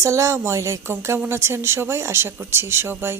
আসসালামু আলাইকুম। কেমন আছেন সবাই? আশা করছি সবাই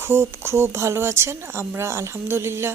খুব খুব ভালো আছেন। আমরা আলহামদুলিল্লাহ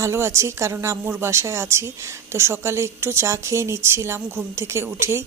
ভালো আছি, কারণ আম্মুর বাসায় আছি। তো সকালে একটু চা খেয়ে নিচ্ছিলাম ঘুম থেকে উঠেই,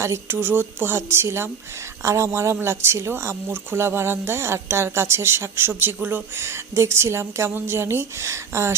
আর একটু রোদ পোহাচ্ছিলাম। আরাম আরাম লাগছিল আম্মুর খোলা বারান্দায়, আর তার গাছের শাকসবজিগুলো দেখছিলাম। কেমন জানি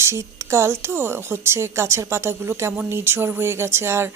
শীতকাল তো হচ্ছে, গাছের পাতাগুলো কেমন নির্ঝর হয়ে গেছে, আর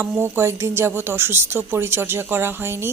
আম্মু কয়েকদিন যাবৎ অসুস্থ, পরিচর্যা করা হয়নি।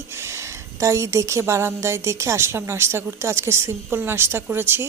তাই দেখে বারান্দায় দেখে আসলাম নাস্তা করতে। আজকে সিম্পল নাস্তা করেছি,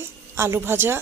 আলু ভাজা,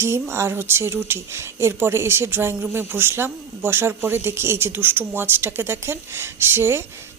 ডিম আর হচ্ছে রুটি। এরপরে এসে ড্রয়িং রুমে বসলাম। বসার পরে দেখি এই যে দুষ্টু মাছটাকে দেখেন, সে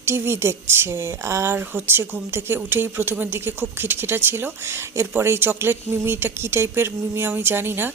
টিভি দেখছে। আর হচ্ছে ঘুম থেকে উঠেই প্রথমের দিকে খুব খিটখিটা ছিল, এরপরে এই চকলেট মিমিটা কী টাইপের মিমি আমি জানি না,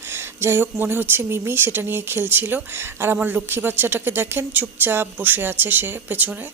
যাই হোক মনে হচ্ছে মিমি, সেটা নিয়ে খেলছিল। আর আমার লক্ষ্মী বাচ্চাটাকে দেখেন, চুপচাপ বসে আছে সে পেছনে।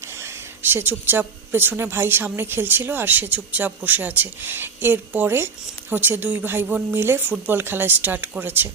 সে চুপচাপ পেছনে, ভাই সামনে খেলছিল আর সে চুপচাপ বসে আছে। এরপরে হচ্ছে দুই ভাই বোন মিলে ফুটবল খেলা স্টার্ট করেছে।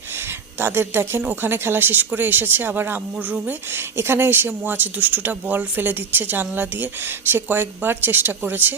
তাদের দেখেন ওখানে খেলা শেষ করে এসেছে আবার আম্মুর রুমে। এখানে এসে মোয়াজ দুষ্টুটা বল ফেলে দিচ্ছে জানলা দিয়ে। সে কয়েকবার চেষ্টা করেছে।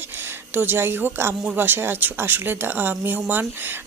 তো যাই হোক, আম্মুর বাসায় আসলে মেহমান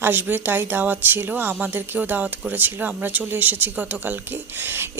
আসবে, তাই দাওয়াত ছিল, আমাদেরকেও দাওয়াত করেছিল। আমরা চলে এসেছি গতকালকে।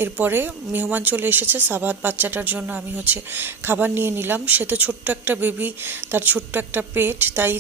এরপরে মেহমান চলে এসেছে, সাবাত বাচ্চাটার জন্য আমি হচ্ছে খাবার নিয়ে নিলাম। সে তো ছোট্ট একটা বেবি, তার ছোট্ট একটা পেট, তাই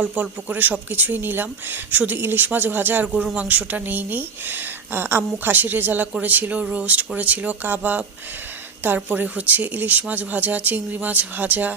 অল্প অল্প করে সব কিছুই নিলাম। শুধু ইলিশ মাছ ভাজা আর গরুর মাংসটা নেই। আম্মু খাসি রেজালা করেছিল, রোস্ট করেছিল, কাবাব, তারপরে হচ্ছে ইলিশ মাছ ভাজা, চিংড়ি মাছ ভাজা,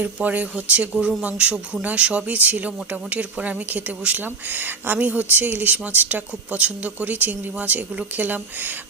এরপরে হচ্ছে গরুর মাংস ভুনা, সবই ছিল মোটামুটি। এরপরে আমি খেতে বসলাম। আমি হচ্ছে ইলিশ মাছটা খুব পছন্দ করি, চিংড়ি মাছ এগুলো খেলাম,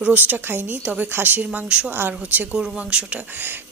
রোস্টটা খাইনি, তবে খাসির মাংস আর হচ্ছে গরুর মাংসটা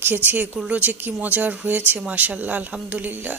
খেয়েছি। এগুলো যে কি মজার হয়েছে, মাশাল্লাহ, আলহামদুলিল্লাহ।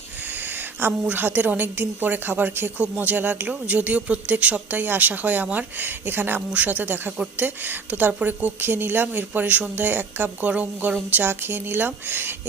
আম্মুর হাতের অনেক দিন পরে খাবার খেয়ে খুব মজা লাগলো। যদিও প্রত্যেক সপ্তাহে আসা হয় আমার এখানে আম্মুর সাথে দেখা করতে। তো তারপরে কোক খেয়ে নিলাম। এরপরে সন্ধ্যায় 1 কাপ গরম গরম চা খেয়ে নিলাম।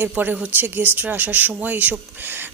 এরপরে হচ্ছে গেস্টরা আসার সময় এইসব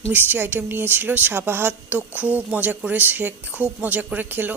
মিষ্টি আইটেম নিয়েছিল। সাবাহাত তো খুব মজা করে, সে খুব মজা করে খেলো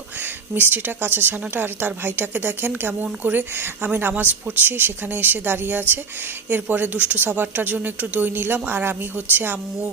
মিষ্টিটা, কাঁচা ছানাটা। আর তার ভাইটাকে দেখেন কেমন করে, আমি নামাজ পড়ছি সেখানে এসে দাঁড়িয়ে আছে। এরপরে দুষ্টু সাবারটার জন্য একটু দই নিলাম, আর আমি হচ্ছে আম্মু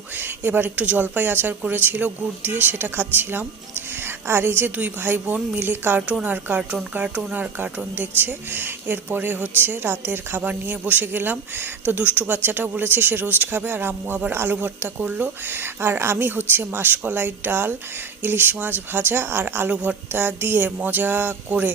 এবার একটু জলপাই আচার করেছিল গুড় দিয়ে, সেটা খাচ্ছিলাম। আর এই যে দুই ভাই বোন মিলে কার্টুন আর কার্টুন, কার্টুন আর কার্টুন দেখছে। এরপরে হচ্ছে রাতের খাবার নিয়ে বসে গেলাম। তো দুষ্টু বাচ্চাটা বলেছে সে রোস্ট খাবে, আর আম্মু আবার আলু ভর্তা করলো। আর আমি হচ্ছে মাসকলাই ডাল, ইলিশ মাছ ভাজা আর আলু ভর্তা দিয়ে মজা করে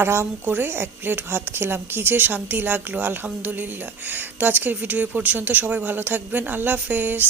আরাম করে 1 প্লেট ভাত খেলাম। কী যে শান্তি লাগলো, আলহামদুলিল্লাহ। তো আজকের ভিডিও এ পর্যন্ত। সবাই ভালো থাকবেন, আল্লাহ হাফেজ।